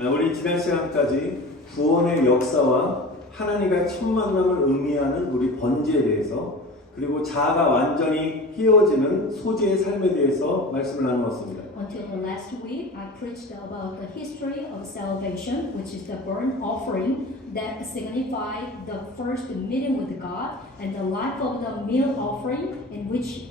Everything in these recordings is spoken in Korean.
우리 지난 시간까지 구원의 역사와 하나님과의 첫 만남을 의미하는 우리 번제에 대해서 그리고 자아가 완전히 헤어지는 소재의 삶에 대해서 말씀을 나누었습니다. Until the last week, I preached about the history of salvation, which is the burnt offering that signified the first meeting with God, and the life of the meal offering, in which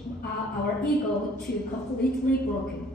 our ego to completely broken.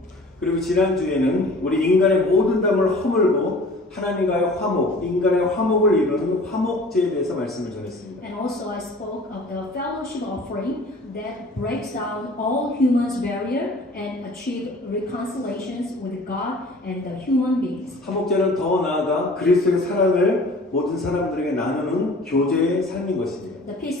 그리고 지난주에는 우리 인간의 모든 담을 허물고 하나님과의 화목, 인간의 화목을 이루는 화목제에 대해서 말씀을 전했습니다. And also I spoke of the fellowship offering that breaks down all humans' barrier and achieve reconciliations with God and the human beings. 화목제는 더 나아가 그리스도의 사랑을 모든 사람들에게 나누는 교제의 삶인 것입니다. The peace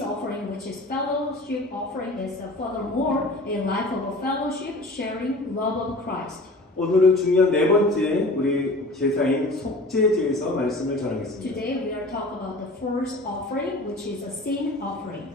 offering, which is fellowship offering, is furthermore a life of a fellowship, sharing love of Christ. 오늘은 중요한 네 번째 우리 제사인 속죄제에서 말씀을 전하겠습니다. Today we are talking about the first offering, which is a sin offering.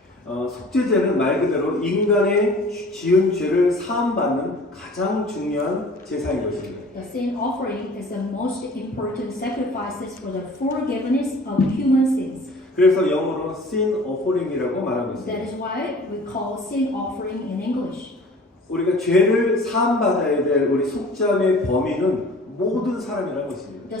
속죄제는 말 그대로 인간의 지은 죄를 사함받는 가장 중요한 제사인 것입니다. The sin offering is the most important sacrifices for the forgiveness of human sins. 그래서 영어로 sin offering이라고 말하고 있습니다. That is why we call sin offering in English. 우리가 죄를 사함받아야 될 우리 속죄함의 범위는 모든 사람이라는 것입니다. The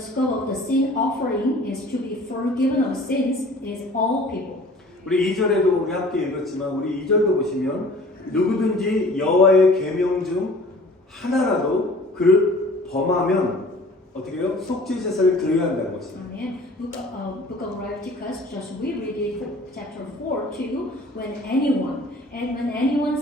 scope of the sin offering is to be forgiven of sins is all people. 우리 2절에도 우리 함께 읽었지만 우리 2절도 보시면 누구든지 여호와의 계명 중 하나라도 그를 범하면 어떻게 해요? 속죄 제사를 드려야 한다는 것입니다. Amen. Book of Leviticus, just we read it, chapter 4:2. When anyone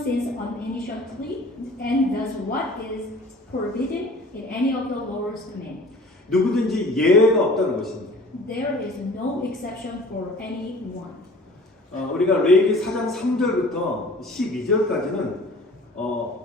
sins unintentionally and does what is forbidden in any of the Lord's command. 누구든지 예외가 없다는 것입니다. There is no exception for anyone. 우리가 레위기 4장 3절부터 12절까지는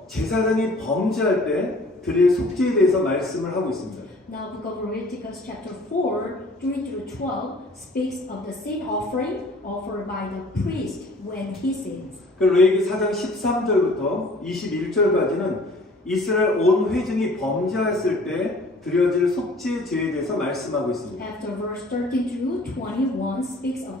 제사장이 범죄할 때 드릴 속죄에 대해서 말씀을 하고 있습니다. Now, Book of Leviticus, chapter 4, 3-12, speaks of the sin offering offered by the priest when he sins. 그 레위기 4장 13절부터 21절까지는 이스라엘 온 회중이 범죄했을 때 드려질 속죄제에 대해서 말씀하고 있습니다. After verse 13-21 speaks of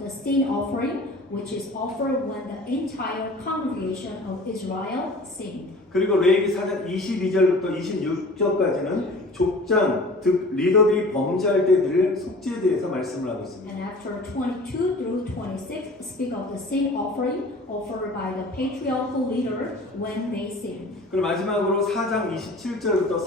the sin offering, which is offered when the entire congregation of Israel sinned. 그리고 레위기 4장 22절부터 26절까지는 족장, 즉 리더들이 범죄할 때 드릴 속죄에 대해서 말씀을 하고 있습니다. And after 22-26 speak of the sin offering offered by the patriarchal leader when they sin. 그리고 마지막으로 4장 27절부터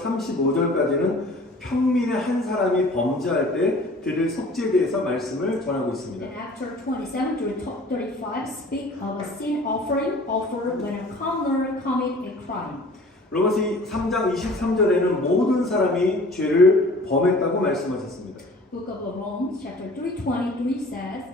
35절까지는 평민의 한 사람이 범죄할 때 드릴 속죄에 대해서 말씀을 전하고 있습니다. And after 27-35 speak of a sin offering offered when a commoner commit a crime. 로마서 3장 23절에는 모든 사람이 죄를 범했다고 말씀하셨습니다. Book of Romans chapter 3:23 says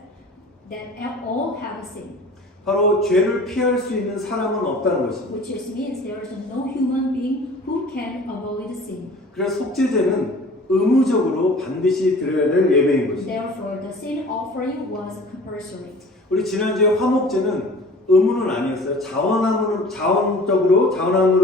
that all have sinned. 바로 죄를 피할 수 있는 사람은 없다는 것입니다. Which means there is no human being who can avoid sin. 그래서 속죄제는 의무적으로 반드시 드려야 될 예배인 것입니다. Therefore, the sin offering was compulsory. 우리 지난주에 화목제는 의무는 아니었어요. 자원함으로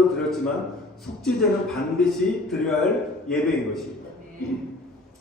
드렸지만 속죄제는 반드시 드려야 할 예배인 것입니다.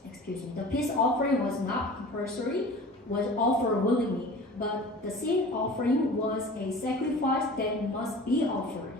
Excuse me. The peace offering was not compulsory, was offered willingly, but the sin offering was a sacrifice that must be offered.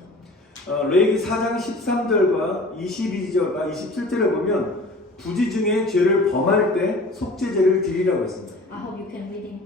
레위기 4장 13절과 22절과 27절에 보면 부지 중에 죄를 범할 때 속죄제를 드리라고 했습니다. I hope you can read in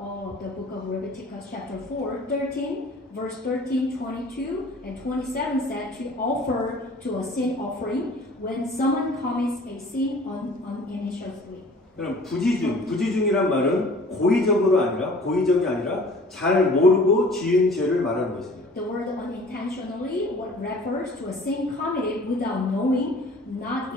all of the book of Leviticus chapter 4, 13, verse 13, 22, and 27 said to offer to a sin offering when someone commits a sin unintentionally. 그럼 부지중이란 말은 고의적이 아니라 잘 모르고 지은 죄를 말하는 것입니다. The word unintentionally refers to a sin committed without knowing, not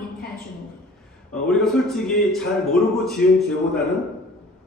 intentionally. 우리가 솔직히 잘 모르고 지은 죄보다는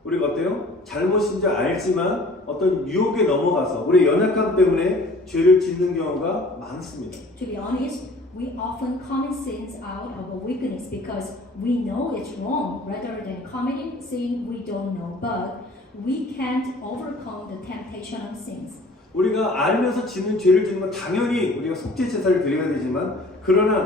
우리가 어때요? 잘못인 줄 알지만 어떤 유혹에 넘어가서 우리의 연약함 때문에 죄를 짓는 경우가 많습니다. To be honest, we often commit sins out of a weakness because we know it's wrong rather than committing sin we don't know. But we can't overcome the temptation of sins. 우리가 알면서 짓는 죄를 짓는 건 당연히 우리가 속죄 제사를 드려야 되지만 그러나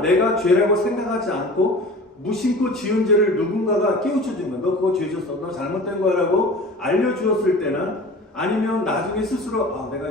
내가 죄라고 생각하지 않고 무심코 지은 죄를 누군가가 깨우쳐 준 거야. 너 그거 죄 졌어. 너 잘못된 거라고 알려주었을 때나 아니면 나중에 스스로 아 내가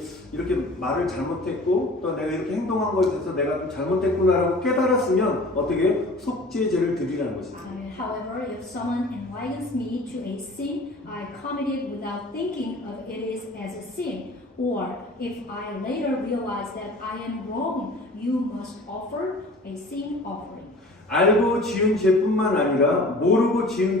이렇게 말을 잘못했고 또 내가 이렇게 행동한 거에 대해서 내가 좀 잘못했구나라고 깨달았으면 어떻게 속죄죄를 드리라는 것입니다. However, if someone enlightens me to a sin I committed without thinking of it is as a sin, or if I later realize that I am wrong, you must offer a sin offering. 알고 지은 죄뿐만 아니라 모르고 지은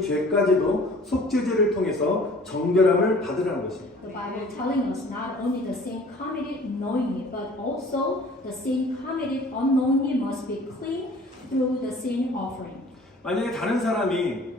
죄까지도 속죄죄를 통해서 정결함을 받으라는 것입니다. The Bible telling us not only the sin committed knowingly, but also the sin committed unknowingly must be clean through the sin offering. 만약에 다른 사람이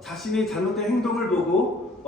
자신의 잘못된 행동을 보고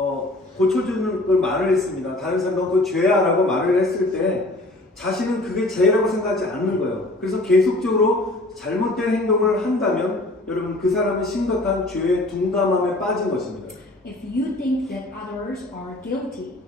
고쳐주는 걸 말을 했습니다. 다른 사람이 너 그거 죄야 라고 말을 했을 때 자신은 그게 죄라고 생각하지 않는 거예요. 그래서 계속적으로 잘못된 행동을 한다면 여러분 그 사람은 심각한 죄의 둔감함에 빠진 것입니다. If you think that others are guilty,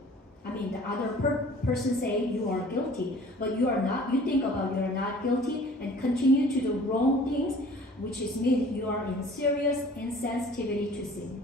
I mean the other person say you are guilty, but you are not. You think about you are not guilty and continue to do wrong things, which is mean you are in serious insensitivity to sin.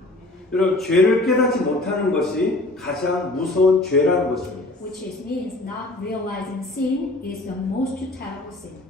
여러분 죄를 깨닫지 못하는 것이 가장 무서운 죄라는 것입니다. Which is means not realizing sin is the most terrible sin.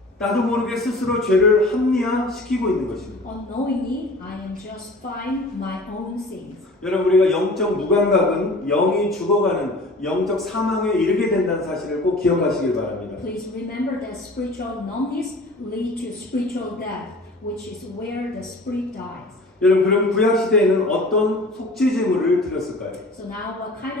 나도 모르게 스스로 죄를 합리화시키고 있는 것입니다. Unknowingly, I am justifying my own sins. 여러분 우리가 영적 무감각은 영이 죽어가는 영적 사망에 이르게 된다는 사실을 꼭 기억하시길 바랍니다. Please remember that spiritual numbness leads to spiritual death, which is where the spirit dies. 여러분 그럼 구약 시대에는 어떤 속죄 제물을 드렸을까요? So now, what kind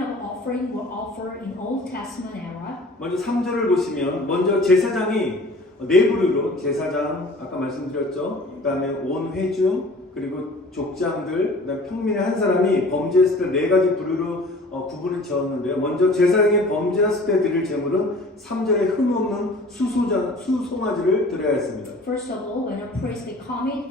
of offering were offered in Old Testament era? 먼저 3절을 보시면 먼저 제사장이 네 부류로 제사장 아까 말씀드렸죠. 그다음에 온 회중 그리고 족장들 그다음에 평민의 한 사람이 범죄했을 때 네 가지 부류로 구분을 지었는데요. 먼저 제사장이 범죄했을 때 드릴 제물은 3절에 흠없는 수송아지를 드려야 했습니다. First of all, when a priest commit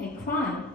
a crime,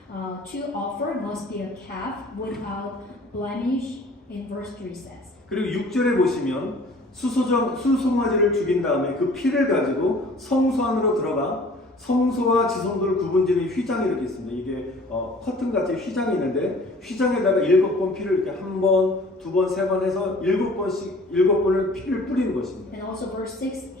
to offer must be a calf without blemish. In verse 3 says. 그리고 6절에 보시면 수송아지를 죽인 다음에 그 피를 가지고 성소 안으로 들어가 성소와 지성소를 구분짓는 휘장이 이렇게 있습니다. 이게 커튼 같은 휘장이 있는데 휘장에다가 7번 피를 이렇게 한 번, 두 번, 세 번 해서 7번을 피를 뿌리는 것입니다. And also verse 6,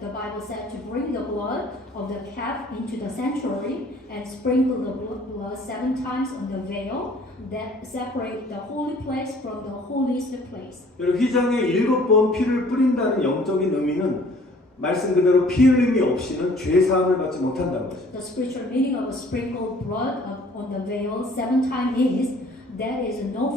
the Bible said to bring the blood of the calf into the sanctuary and sprinkle the blood 7 times on the veil that separate the holy place from the holiest place. 여러분 휘장에 7번 피를 뿌린다는 영적인 의미는 말씀 그대로 피 흘림이 없이는 죄 사함을 받지 못한다는 것입니다. The spiritual meaning of a sprinkled blood on the veil 7 times is that is no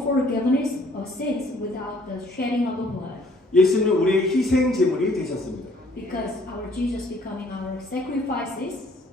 forgiveness of sins without the shedding of the blood. 예수님은 우리의 희생 제물이 되셨습니다. Because our Jesus becoming our sacrifices.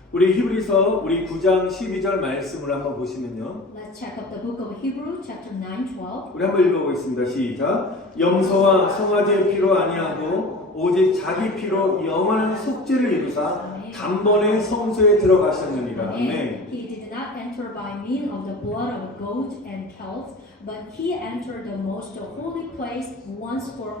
우리 히브리서 우리 9장 12절 말씀을 한번 보시면요. Let's check out the book of Hebrews chapter 9:12. 우리 한번 읽어보겠습니다. 시작. 염소와 송아지의 피로 아니하고 오직 자기 피로 영원한 속죄를 이루사 단번에 성소에 들어가셨느니라. 아멘. He did not enter by means of the blood of goat and calf, but he entered the most holy place once for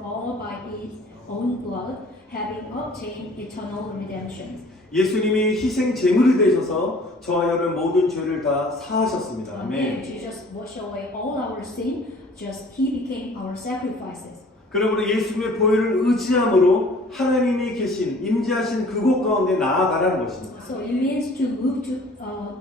all by his own blood, having obtained eternal redemption. 예수님이 희생 제물이 되셔서 저와 여러분 모든 죄를 다 사하셨습니다. 아멘. Jesus washed away all our sin, just he became our sacrifices. 그러므로 예수님의 보혈을 의지함으로 하나님이 계신 임재하신 그곳 가운데 나아가라는 것입니다. So it means to move to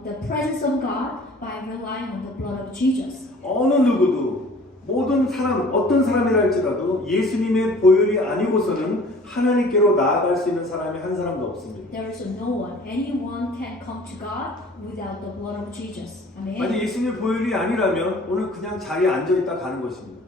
the presence of God by relying on the blood of Jesus. 어느 누구도 모든 사람 어떤 사람이라 할지라도 예수님의 보혈이 아니고서는 하나님께로 나아갈 수 있는 사람이 한 사람도 없습니다. There is no one, anyone can come to God without the blood of Jesus. Amen. 만약 예수님의 보혈이 아니라면 오늘 그냥 자리에 앉아 있다 가는 것입니다.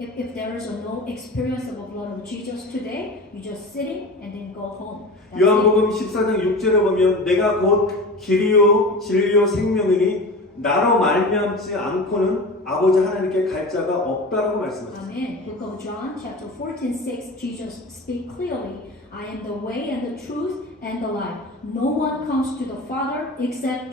If there is no experience of the blood of Jesus today, you just sitting and then go home. That's it. 요한복음 14장 6절에 보면 내가 곧 길이요 진리요 생명이니 나로 말미암지 않고는 아버지 하나님께 갈 자가 없다라고 말씀하셨습니다. Amen. Book of John, chapter 14:6, Jesus speak clearly. I am the way and the truth and the life. No one comes to the Father except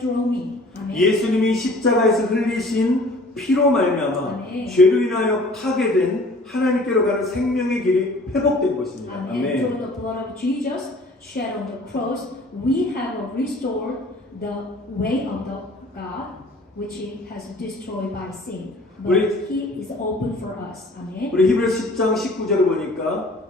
through me. Amen. 예수님이 십자가에서 흘리신 피로 말미암아 죄로 인하여 파괴된 하나님께로 가는 생명의 길이 회복된 것입니다. Amen. Through the blood of Jesus shed on the cross, we have a restored the way of the God, which He has destroyed by sin. But 우리- He is open for us. Amen. 우리 히브리서 10장 19절을 보니까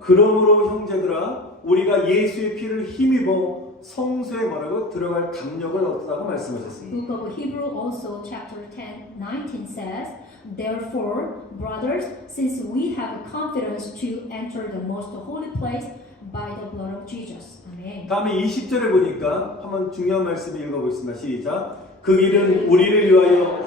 그러므로 형제들아 우리가 예수의 피를 힘입어 성소에 뭐라고 들어갈 담력을 얻었다고 말씀하셨습니다. Book of Hebrew also chapter 10:19 says, Therefore, brothers, since we have confidence to enter the most holy place by the blood of Jesus. Amen. 다음에 20절에 보니까 한번 중요한 말씀을 읽어보겠습니다. 시작. 그 길은 우리를 위하여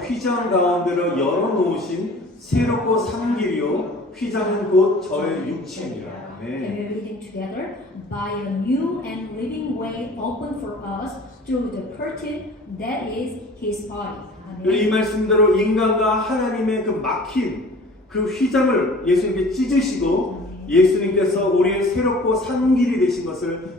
휘장 가운데로 열어놓으신 새롭고 산 길이요 휘장은 곧 저의 육체니라. And 네. we're reading together. By a new and living way open for us through the curtain that is His body. 이 Amen. 말씀대로 인간과 하나님의 그 막힌 그 휘장을 예수님께 찢으시고 예수님께서 우리의 새롭고 산 길이 되신 것을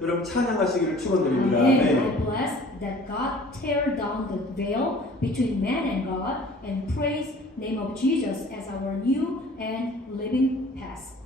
여러분 찬양하시기를 축원드립니다. Amen. 네. I bless that God tear down the veil between man and God and praise name of Jesus as our new and living path.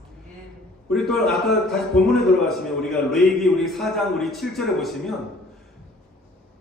우리 또 아까 다시 본문에 들어가시면 우리가 레위기 우리 4장 우리 7절에 보시면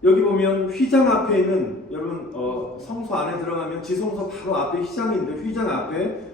여기 보면 휘장 앞에는 여러분 성소 안에 들어가면 지성소 바로 앞에 휘장인데 휘장 앞에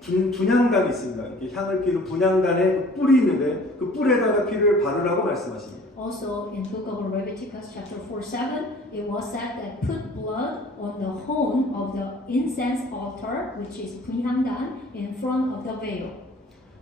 분향단이 있습니다. 이렇게 향을 피우는 분향단에 뿔이 있는데 그 뿔에다가 피를 바르라고 말씀하십니다. Also in book of Leviticus chapter 4:7, it was said that put blood on the horn of the incense altar, which is 분향단, in front of the veil.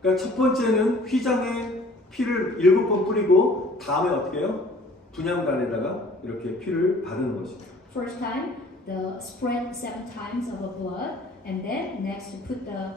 그러니까 첫 번째는 휘장에 피를 7번 뿌리고 다음에 어떻게 해요? 분향단에다가 이렇게 피를 바르는 것입니다. First time, the spread 7 times of the blood, and then next to put the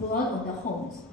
blood on the horns.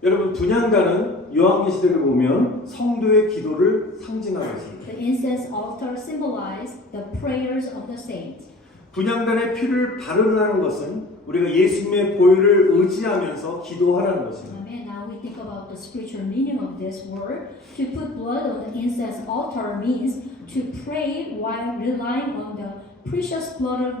여러분 분향단은 요한계시록을 보면 성도의 기도를 상징하고 있습니다. The incense altar symbolized the prayers of the saints. 분향단에 피를 바르라는 것은 우리가 예수님의 보혈을 의지하면서 기도하라는 것입니다. Amen. Now we think about the spiritual meaning of this word. To put blood on the incense altar means to pray while relying on the precious blood of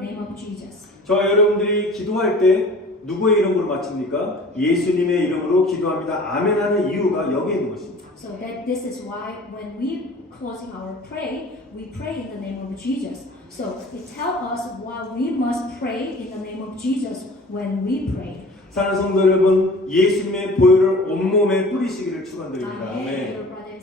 name of Jesus. 저와 여러분들이 기도할 때 누구의 이름으로 마칩니까? 예수님의 이름으로 기도합니다. 아멘 하는 이유가 여기에 있는 것입니다. So that this is why when we closing our pray, we pray in the name of Jesus. So it tells us why we must pray in the name of Jesus when we pray. 사랑하는 성도 여러분, 예수님의 보혈을 온몸에 뿌리시기를 축원드립니다. Amen. 아멘. Dear brother and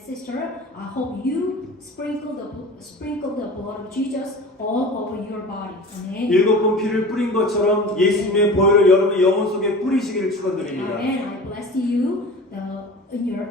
sister, I hope you sprinkle the blood of Jesus all over your body. Amen. 7번 피를 뿌린 것처럼 예수님의 보혈을 여러분의 영혼 속에 뿌리시기를 축원드립니다. Amen. I bless you in your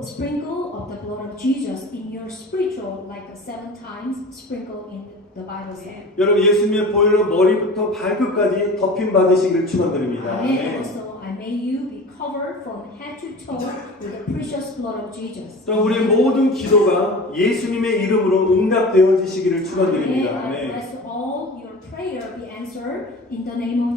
sprinkle of the blood of Jesus in your spiritual, like 7 times sprinkle in the Bible says. 여러분 예수님의 보혈로 머리부터 발끝까지 덮임 받으시기를 축원드립니다. Amen. 아멘. Also, I may you be covered from head to toe with the precious blood of Jesus. 또 우리의 모든 기도가 예수님의 이름으로 응답되어지시기를 Amen. 축원드립니다. I 아멘. bless all your prayer be answered in the name of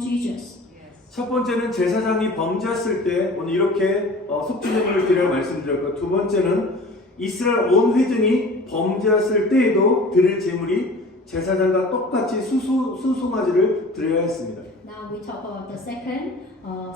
Jesus. 첫 번째는 제사장이 범죄했을 때 오늘 이렇게 속죄제물을 드리라고 말씀드렸고, 두 번째는 이스라엘 온 회중이 범죄했을 때에도 드릴 제물이 제사장과 똑같이 수송아지를 드려야 했습니다. Now we talk about the second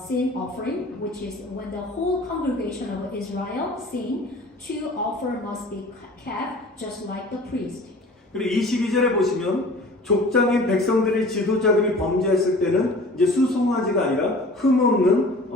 sin offering, which is when the whole congregation of Israel sin, 2 offer must be kept just like the priest. 그리고 22절에 보시면 족장의 백성들의 지도자들이 범죄했을 때는 이제 수송아지가 아니라 흠없는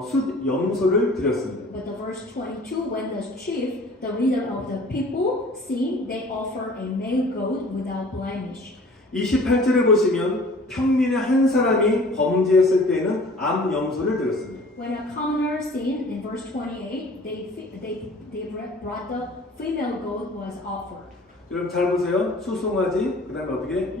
염소를 드렸습니다. But the verse 22, when the chief, the leader of the people, sin, they offer a male goat without blemish. 28절에 보시면 평민의 한 사람이 범죄했을 때는 암 염소를 드렸습니다. When a commoner sinned, in verse 28, they brought the female goat was offered. 여러분 잘 보세요. 수송아지, 그 다음에 어떻게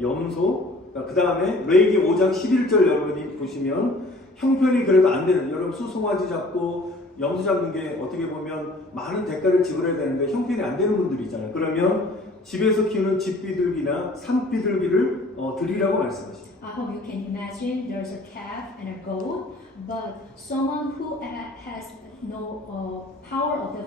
염소, 그 다음에 레위기 5장 11절 여러분이 보시면 형편이 그래도 안 되는, 여러분 수송아지 잡고 염소 잡는 게 어떻게 보면 많은 대가를 지불해야 되는데 형편이 안 되는 분들이 있잖아요. 그러면 집에서 키우는 집비둘기나 산비둘기를 드리라고 말씀하십니다. I hope you can imagine there's a calf and a goat, but someone who has no power of the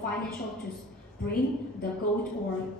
financial to bring the goat or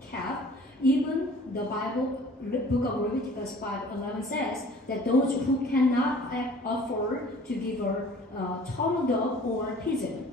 calf, even the Bible, book of Leviticus 5:11 says that those who cannot afford to give a turtle dove or pigeon.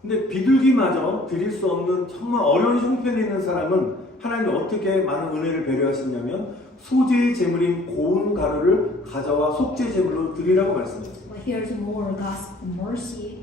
근데 비둘기마저 드릴 수 없는 정말 어려운 형편에 있는 사람은 하나님이 어떻게 많은 은혜를 배려하셨냐면 소재의 제물인 고운 가루를 가져와 속죄 제물로 드리라고 말씀하셨습니다. But here's more God's mercy.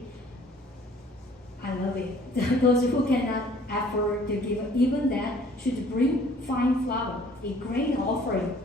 I love it. Those who cannot afford to give even that should bring fine flour, a grain offering.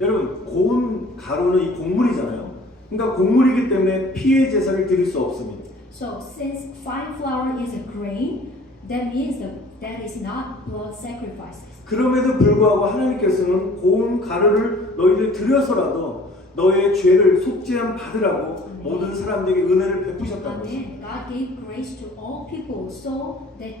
여러분 고운 가루는 이 곡물이잖아요. 그러니까 곡물이기 때문에 피의 제사를 드릴 수 없습니다. So since fine flour is a grain, that means that is not blood sacrifices. 그럼에도 불구하고 하나님께서는 고운 가루를 너희들 드려서라도 너의 죄를 속죄함 받으라고 모든 사람들에게 은혜를 베푸셨다는 것입니다. Amen. God gave grace to all people so that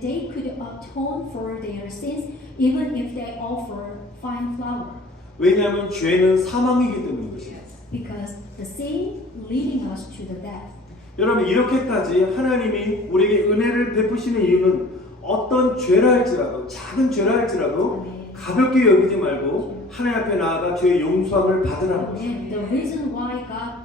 they could atone for their sins even if they offer fine flour. 왜냐하면 죄는 사망이기 때문인 것입니다. Because the sin leading us to the death. 여러분 이렇게까지 하나님이 우리에게 은혜를 베푸시는 이유는 어떤 죄라 할지라도 작은 죄라 할지라도 가볍게 여기지 말고 하나님 앞에 나아가 죄의 용서함을 받으라는 것입니다. And the reason why God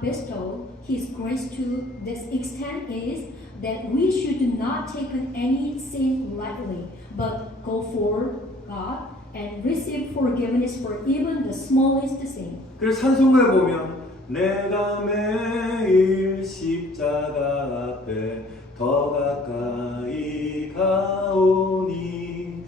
bestowed His grace to this extent is that we should not take any sin lightly, but go for God and receive forgiveness for even the smallest sin. 그래서 찬송가에 보면 내가 매일 십자가 앞에 더 가까이 가오니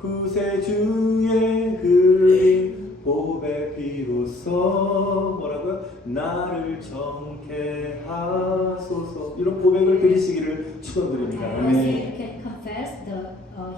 구세주의 흘린 보배 피로써 뭐라고요? 나를 정케 하소서 이런 고백을 드리시기를 축원드립니다. Let's 아멘. can confess the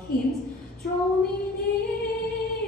hymns. Draw me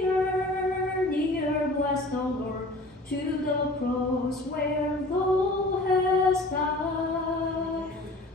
near, near, bless the Lord, to the cross where Thou hast died.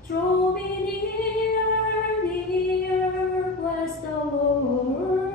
Draw me near, near, bless the Lord,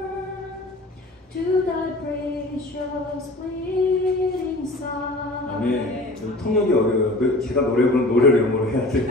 to Thy precious bleeding side. 아멘. 좀 통역이 어려워요. 제가 노래 부르는 노래를 영어로 해야 돼요.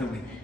아멘.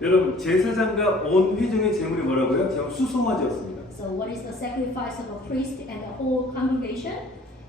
여러분 제사장과 온 회중의 제물이 뭐라고요? 제가 수송아지였습니다. So what is the sacrifice of a priest and the whole congregation?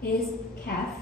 Is calf.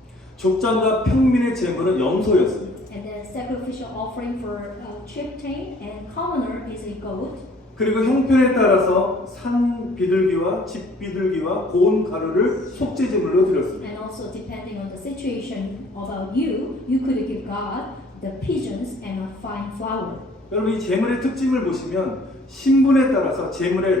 족장과 평민의 제물은 염소였습니다. And the sacrificial offering for chieftain and commoner is a goat. 그리고 형편에 따라서 산 비둘기와 집 비둘기와 고운 가루를 속죄 제물로 드렸습니다. And also depending on the situation about you, you could give God the pigeons and a fine flour. 여러분 이 제물의 특징을 보시면 신분에 따라서 제물의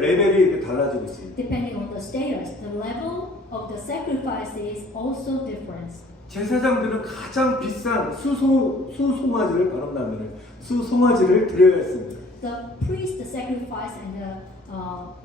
레벨이 이렇게 달라지고 있습니다. Depending on the status, the level of the sacrifice is also different. 제사장들은 가장 비싼 수송아지를 바른다면 수송아지를 드려야 했습니다. The priest sacrifice and the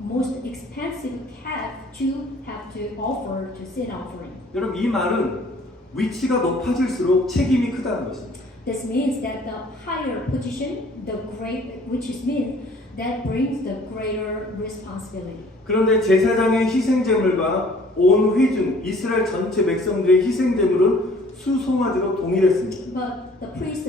most expensive calf to have to offer to sin offering. 여러분 이 말은 위치가 높아질수록 책임이 크다는 것입니다. This means that the higher position, the great, which is means that brings the greater responsibility. 그런데 제사장의 희생제물과 온 회중 이스라엘 전체 백성들의 희생제물은 수송아지로 동일했습니다. But the priest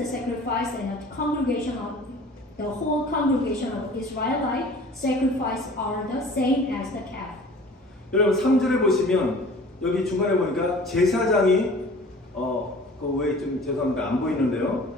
sacrifice and the congregation of the whole congregation of Israelite sacrifice are the same as the calf. 여러분 3절에 보시면 여기 중간에 보니까 제사장이 그왜 좀 죄송합니다 안 보이는데요.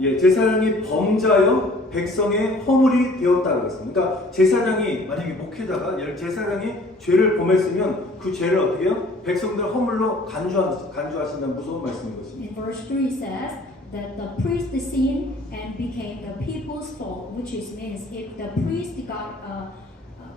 예, 제사장이 범죄하여 백성의 허물이 되었다고 했습니다. 그러니까 제사장이 만약에 목회자가 제사장이 죄를 범했으면 그 죄를 어떻게 해요? 백성들 허물로 간주하신다는 무서운 말씀인 것입니다. In verse 3 says that the priest sinned and became the people's fault, which is means if the priest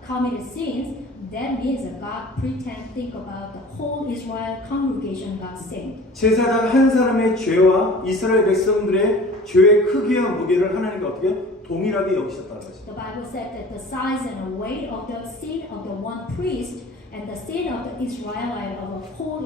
committed sins, that means that God pretend think about the whole Israel congregation got sinned. 제사장 한 사람의 죄와 이스라엘 백성들의 죄의 크기와 무게를 하나님께 어떻게 동일하게 여기셨다는 것입니다. The Bible said that the size and the weight of the sin of the one priest and the sin of the Israelite of the whole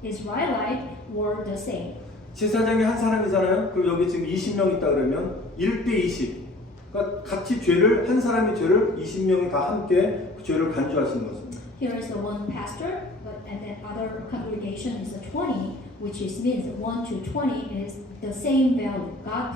Israelite were the same. 제사장이 한 사람이잖아요. 그럼 여기 지금 20명 있다 그러면 1대 20. 그러니까 같이 죄를 한 사람의 죄를 20명이 다 함께 그 죄를 간주하시는 것입니다. Here is the one pastor, and then other congregation is the 20, which is means 1 to 20 is the same value. God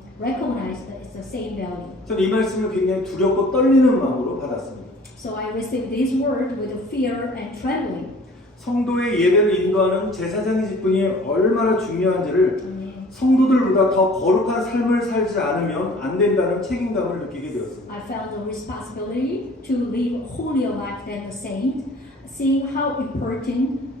recognized that it's the same value. 저는 이 말씀을 굉장히 두렵고 떨리는 마음으로 받았습니다. So I received this word with fear and trembling. 성도의 예배를 인도하는 제사장의 직분이 얼마나 중요한지를 성도들보다 더 거룩한 삶을 살지 않으면 안 된다는 책임감을 느끼게 되었습니다. I felt the responsibility to live holier life than the saint, seeing how important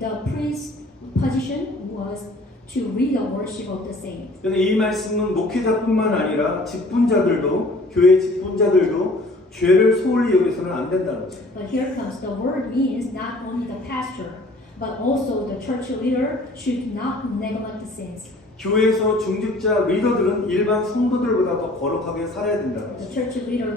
the priest's position was to read the worship of the saint. 이 말씀은 목회자뿐만 아니라 직분자들도 교회 직분자들도 죄를 소홀히 여기서는 안 된다는 거죠. But here comes the word means not only the pastor, but also the church leader should not neglect the sins. 교회에서 중직자 리더들은 일반 성도들보다 더 거룩하게 살아야 된다는 The 거죠. church leader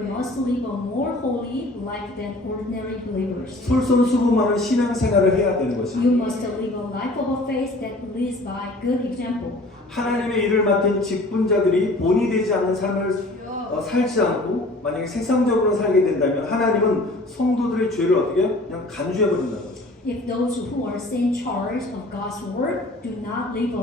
must live a more holy life than ordinary believers. 솔선수범하는 신앙생활을 해야 되는 You 것입니다. must live a life of a faith that leads by good example. 하나님의 일을 맡은 직분자들이 본이 되지 않는 삶을 살지 않고 만약에 세상적으로 살게 된다면 하나님은 성도들의 죄를 어떻게 그냥 간주해 버린다는 거죠. If those who are in charge of God's word do not live a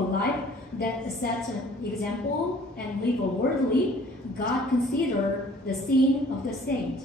life that sets an example and live worldly, God consider the sin of the saint,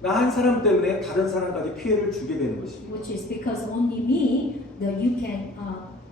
나 한 사람 때문에 다른 사람까지 피해를 주게 되는 것입니다. which is because only me that you can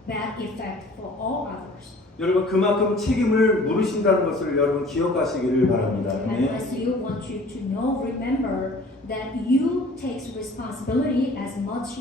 bad effect for all others. 여러분 그만큼 책임을 물으신다는 것을 여러분 기억하시기를 바랍니다. And as you want you to know, remember that you takes responsibility as much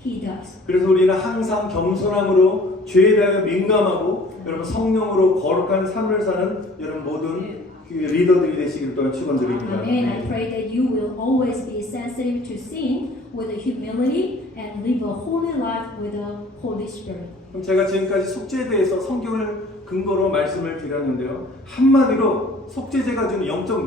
he does. 그래서 우리는 항상 겸손함으로 죄에 대하여 민감하고 여러분 성령으로 거룩한 삶을 사는 여러분 모든 리더들이 되시기를 또한 축원드립니다. Amen. I pray that you will always be sensitive to sin with humility and live a holy life with the Holy Spirit. 그럼 제가 지금까지 속죄에 대해서 성경을 근거로 말씀을 드렸는데요. 한마디로 속죄제가 주는 영적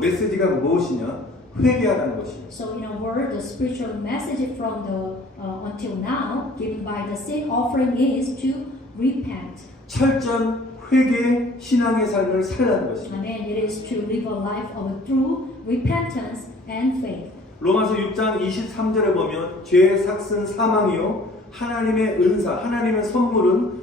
메시지가 무엇이냐? 회개하라는 것입니다. So in a word, the spiritual message from the until now given by the sin offering is to repent. 철저한 회개 신앙의 삶을 살라는 것입니다. Amen. It is to live a life of true repentance and faith. 로마서 6장 23절에 보면 죄의 삭은 사망이요 하나님의 은사, 하나님의 선물은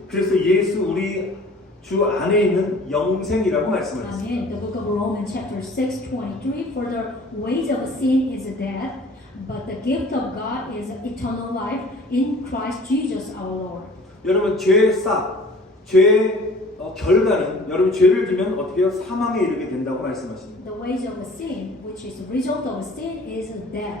그래서 예수 우리 주 안에 있는 영생이라고 말씀하셨습니다. Amen. The book of Romans chapter 6:23 for the wage of sin is death, but the gift of God is eternal life in Christ Jesus our Lord. 여러분 죄의 싹, 죄의 결과는 여러분 죄를 지면 어떻게 해요? 사망에 이르게 된다고 말씀하십니다. The wage of sin, which is the result of sin, is death.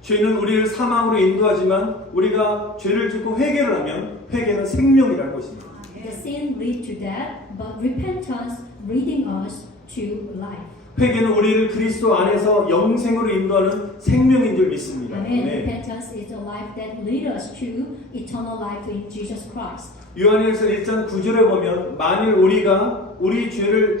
죄는 우리를 사망으로 인도하지만 우리가 죄를 짓고 회개를 하면 회개는 생명이라는 것입니다. The sin leads to death, but repentance leading us to life. 회개는 우리를 그리스도 안에서 영생으로 인도하는 생명인 줄 믿습니다. Amen. 네. Repentance is the life that leads us to eternal life in Jesus Christ. 요한일서 1장 9절에 보면 만일 우리가 우리 죄를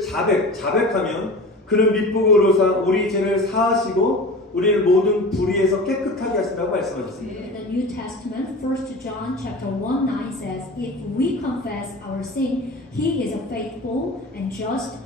자백하면 그는 밑보고로사 우리 죄를 사하시고 우리를 모든 불의에서 깨끗하게 하신다고 말씀하셨습니다. In the New Testament, 1 John chapter 1:9 says, "If we confess our sin, He is faithful and just,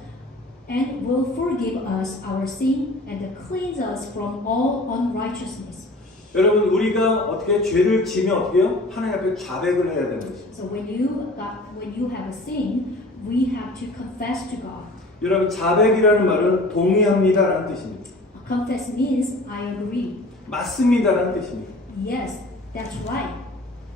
and will forgive us our sin and cleanse us from all unrighteousness." 여러분 우리가 어떻게 죄를 지면 어떻게 해요? 하나님 앞에 자백을 해야 되는 것입니다. So when you have a sin, we have to confess to God. 여러분 자백이라는 말은 동의합니다라는 뜻입니다. Confess means I agree. 맞습니다라는 뜻입니다. Yes, that's right.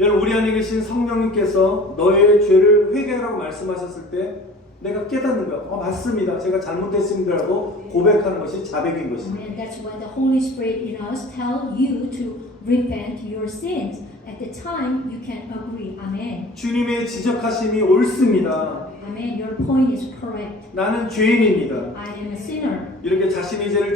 여러분 우리 안에 계신 성령님께서 너의 죄를 회개하라고 말씀하셨을 때 내가 깨닫는 거야. 맞습니다. 제가 잘못했습니다라고 고백하는 것이 자백인 것입니다. And that's when the Holy Spirit in us tell you to repent your sins. At the time you can agree. Amen. 주님의 지적하심이 옳습니다. Amen. Your point is correct. 나는 죄인입니다. I am a sinner. 이렇게 자신의 죄를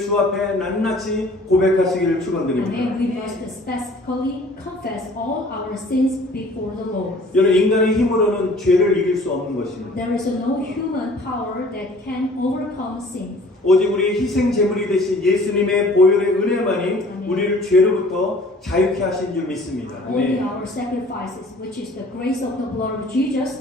주 앞에 낱낱이 고백하시기를 축원드립니다. Amen. We must specifically confess all our sins before the Lord. 여러분 인간의 힘으로는 죄를 이길 수 없는 것입니다. There is no human power that can overcome sin. 오직 우리 희생 제물이 되신 예수님의 보혈의 은혜만이 우리를 죄로부터 자유케 하신 줄 믿습니다. Only our sacrifices, which is the grace of the blood of Jesus,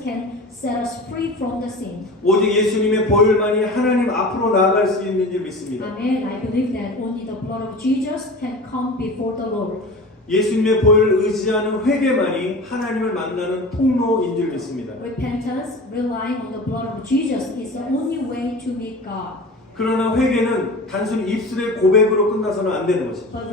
can set us free from the sin. 오직 예수님의 보혈만이 하나님 앞으로 나아갈 수 있는 줄 믿습니다. Amen. I believe that only the blood of Jesus can come before the Lord. 예수님의 보혈을 의지하는 회개만이 하나님을 만나는 통로인 줄 믿습니다. Repentance, relying on the blood of Jesus, is the only way to meet God. 그러나 회개는 단순히 입술의 고백으로 끝나서는 안 되는 것입니다. But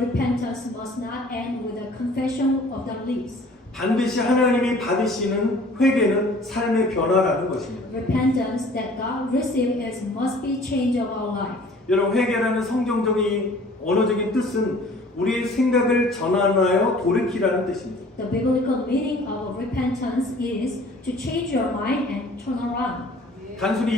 repentance must not end with a confession of the lips. 반드시 하나님이 받으시는 회개는 삶의 변화라는 것입니다. Repentance that God receives is must be change of our life. 여러분 회개라는 성경적인 언어적인 뜻은 우리의 생각을 전환하여 돌이키라는 뜻입니다. The biblical meaning of repentance is to change your mind and turn around. 단순히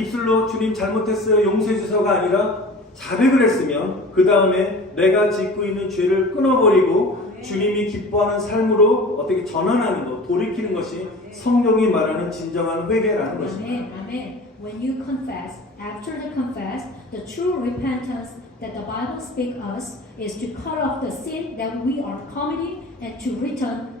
입술로 주님 잘못했어요 용서해 주소가 아니라 자백을 했으면 그 다음에 내가 짓고 있는 죄를 끊어버리고 주님이 기뻐하는 삶으로 어떻게 전환하는 것, 돌이키는 것이 성경이 말하는 진정한 회개라는 것입니다. Amen. Amen. When you confess, after the confess, the true repentance that the Bible speaks us is to cut off the sin that we are committing and to return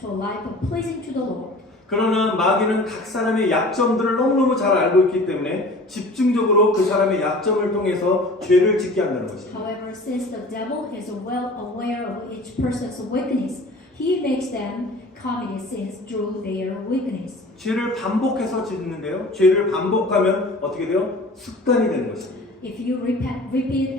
to a life of pleasing to the Lord. 그러나 마귀는 각 사람의 약점들을 너무너무 잘 알고 있기 때문에 집중적으로 그 사람의 약점을 통해서 죄를 짓게 한다는 것입니다. However, since the devil is well aware of each person's weakness, he makes them commit sins through their weakness. 죄를 반복해서 짓는데요. 죄를 반복하면 어떻게 돼요? 습관이 되는 것입니다. If you repeat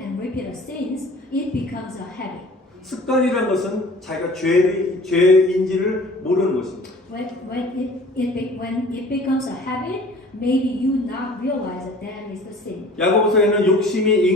and repeat the sins, it becomes a habit. 습관이라는 것은 자기가 죄인지를 모르는 것입니다. When it becomes a habit, maybe you not realize that that is the sin. 야고보서에는 욕심이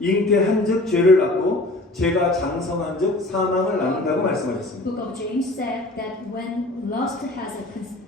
잉태한즉 죄를 낳고 죄가 장성한즉 사망을 낳는다고 말씀하셨습니다. Book of James said that when lust has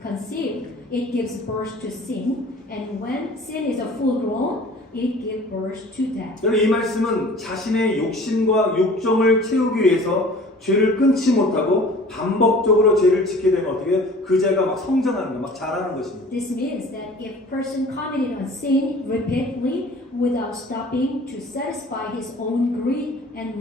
conceived, it gives birth to sin, and when sin is full grown, it gives birth to death. 저는 이 말씀은 자신의 욕심과 욕정을 채우기 위해서 죄를 끊지 못하고 반복적으로 죄를 짓게 되면 어떻게 그 죄가 막 성장하는 거, 막 자라는 것입니다. This means that if person committed a sin repeatedly without stopping to satisfy his own greed and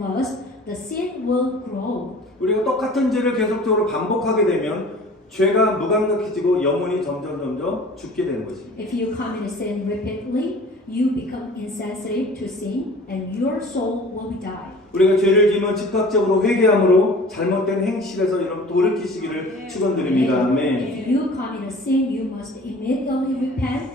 lust, the sin will grow. 우리가 똑같은 죄를 계속적으로 반복하게 되면 죄가 무감각해지고 영혼이 점점 죽게 되는 것입니다. If you commit a sin repeatedly, you become insensitive to sin, and your soul will die. 우리가 죄를 지으면 즉각적으로 회개함으로 잘못된 행실에서 여러분 돌이키시기를 축원드립니다. 아멘. If you commit a sin, you must immediately repent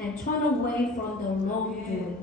and turn away from the wrongdoing.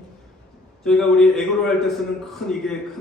저희가 우리 에그로 할 때 쓰는 큰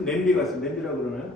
냄비가 있어요. 냄비라고 그러나요?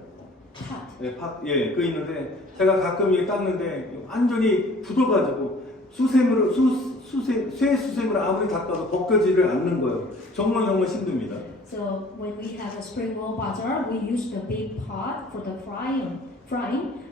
Pot. 네, 예, 그 있는데 제가 가끔 이게 닦는데 완전히 굳어가지고 쇠 수세미로 아무리 닦아도 벗겨지를 않는 거예요. 정말 힘듭니다. So when we have a spring roll bazaar, we use the big pot for the frying.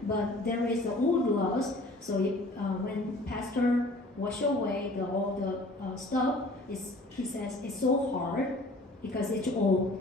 But there is the old lust. So when pastor wash away all the stuff, he says it's so hard because it's old.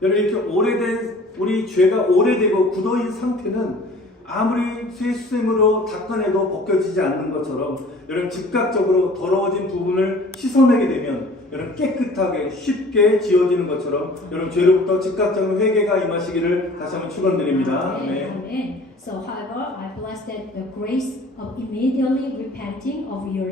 여러분 이렇게 우리 죄가 오래되고 굳어있는 상태는 아무리 쇠수세미로 닦아내도 벗겨지지 않는 것처럼 여러분 즉각적으로 더러워진 부분을 씻어내게 되면 여러분 깨끗하게 쉽게 지워지는 것처럼 여러분 죄로부터 즉각적인 회개가 임하시기를 다시 한번 축원드립니다. Amen. So, however, I bless that the grace of immediately repenting of your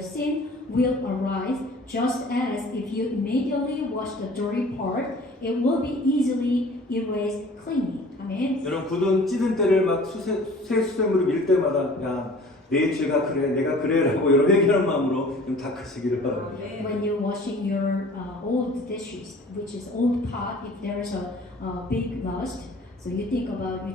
sin will arise, just as if you immediately wash the dirty part, it will be easily erased cleanly. Amen. 여러분 굳은 찌든 때를 막 쇠수세미로 밀 때마다 야 내 죄가 그래 내가 그래라고 여러분 회개하는 마음으로 좀 닦으시기를 바랍니다. When you're washing your old dishes, which is old pot, if there's a big lust, so you think about, you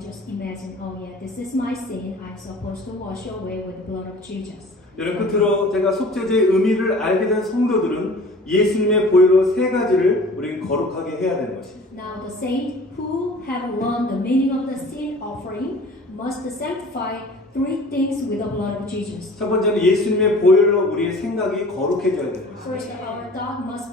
just imagine, oh yeah, this is my sin. I'm supposed to wash away with the blood of Jesus. 여러분 끝으로 제가 속죄제의 의미를 알게 된 성도들은 예수님의 보혈로 세 가지를 우리는 거룩하게 해야 되는 것입니다. Now the saints who have learned the meaning of the sin offering must sanctify three things with the blood of Jesus. 첫 번째는 예수님의 보혈로 우리의 생각이 거룩해져야 되는 것입니다. First, our thought must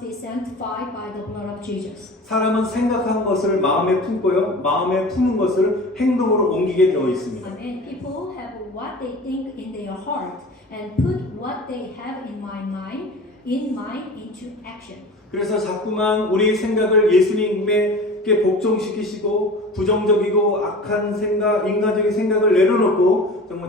be sanctified by the blood of Jesus. 사람은 생각한 것을 마음에 품고요, 마음에 품은 것을 행동으로 옮기게 되어 있습니다. Amen. People have what they think in their heart and put what they have in mind into action. 그래서 자꾸만 우리 생각을 예수님께 복종시키시고 부정적이고 악한 생각, 인간적인 생각을 내려놓고 정말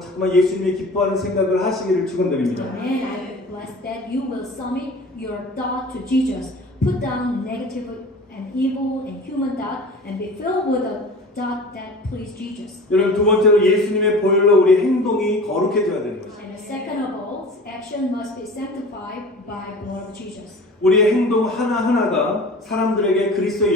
자꾸만 예수님이 기뻐하는 생각을 하시기를 축원드립니다. Amen. I bless that you will submit your thought to Jesus. Put down negative and evil and human thought and be filled with a thought that please Jesus. 여러분 두 번째로 예수님의 보혈로 우리 행동이 거룩해져야 되는 것입니다. And the second of all, action must be sanctified by the blood of Jesus. 우리의 행동 하나하나가 사람들에게 그리스도의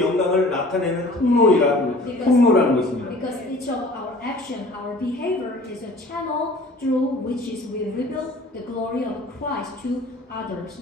영광을 나타내는 통로라는 것입니다. Because each of our action, our behavior is a channel through which is we reveal the glory of Christ to others.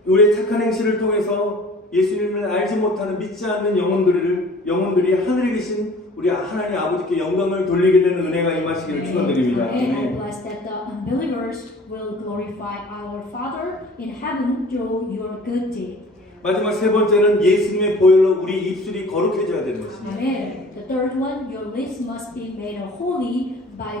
우리의 착한 행실을 통해서 예수님을 알지 못하는 믿지 않는 영혼들이 하늘에 계신 우리 하나님 아버지께 영광을 돌리게 되는 은혜가 임하시기를 축원드립니다. And I bless that the unbelievers will glorify our Father in heaven through your good deed. 마지막 세 번째는 예수님의 보혈로 우리 입술이 거룩해져야 되는 것입니다. Amen. The third one, your lips must be made holy by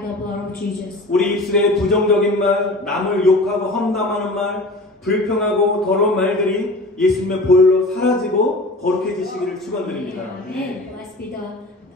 the blood of Jesus. 우리 입술에 부정적인 말, 남을 욕하고 험담하는 말, 불평하고 더러운 말들이 예수님의 보혈로 사라지고 거룩해지시기를 축원드립니다. Amen. Blessed be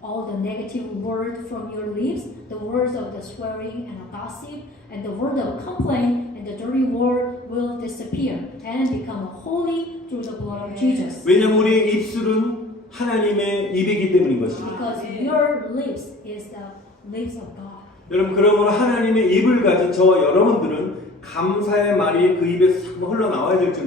all the negative word from your lips, the words of the swearing and gossip, and the word of complaint, and the dirty word will disappear and become holy through the blood of Jesus. 왜냐하면 우리의 입술은 하나님의 입이기 때문인 것입니다. Because your lips is the lips of God. 여러분 그러므로 하나님의 입을 가진 저와 여러분들은 감사의 말이 그 입에서 자꾸 흘러나와야 될 줄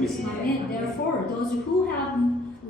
믿습니다. Amen. Therefore, those who have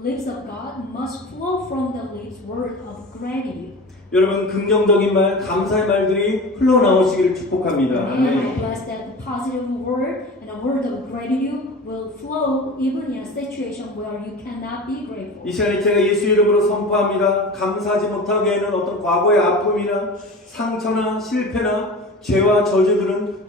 lips of God must flow from the lips word of gratitude. 여러분 긍정적인 말, 감사의 말들이 흘러나오시기를 축복합니다. And I bless that the positive word and a word of gratitude will flow even in a situation where you cannot be grateful. 이 시간에 제가 예수 이름으로 선포합니다. 감사하지 못하게 하는 어떤 과거의 아픔이나 상처나 실패나 죄와 저주들은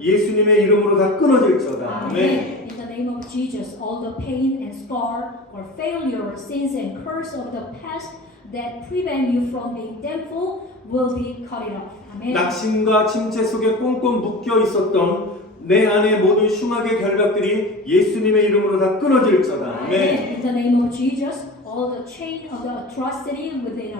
예수님의 이름으로 다 끊어질지어다. 아멘. In the name of Jesus, all the pain and scar or failure, sins and curse of the past that prevent you from being thankful will be cut it off. Amen. 낙심과 침체 속에 꽁꽁 묶여 있었던 내 안의 모든 흉악의 결박들이 예수님의 이름으로 다 끊어질지어다. 아멘. In the name of Jesus, all the chain of the atrocity within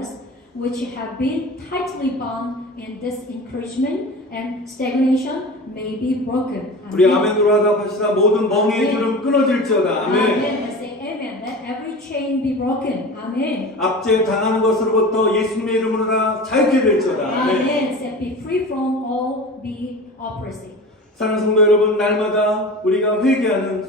us, which have been tightly bound in this encouragement and stagnation, may be broken. 우리 아멘으로 하다 합시다. 모든 멍에의 줄은 끊어질지어다. 아멘. Amen. Let's say amen. Let every chain be broken. Amen. 압제 당하는 것으로부터 예수님의 이름으로 다 자유케 될지어다. 아멘. Amen. Set be free from all be oppressive. 사랑하는 성도 여러분, 날마다 우리가 회개하는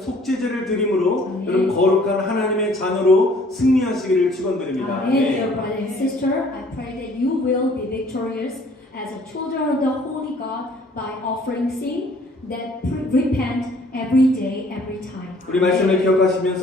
속죄제를 드림으로 여러분 거룩한 하나님의 자녀로 승리하시기를 축원드립니다. Amen. Dear brother and sister, I pray that you will be victorious as a children of the Holy God by offering sin that repent every day, every time. 우리 말씀을 기억하시면서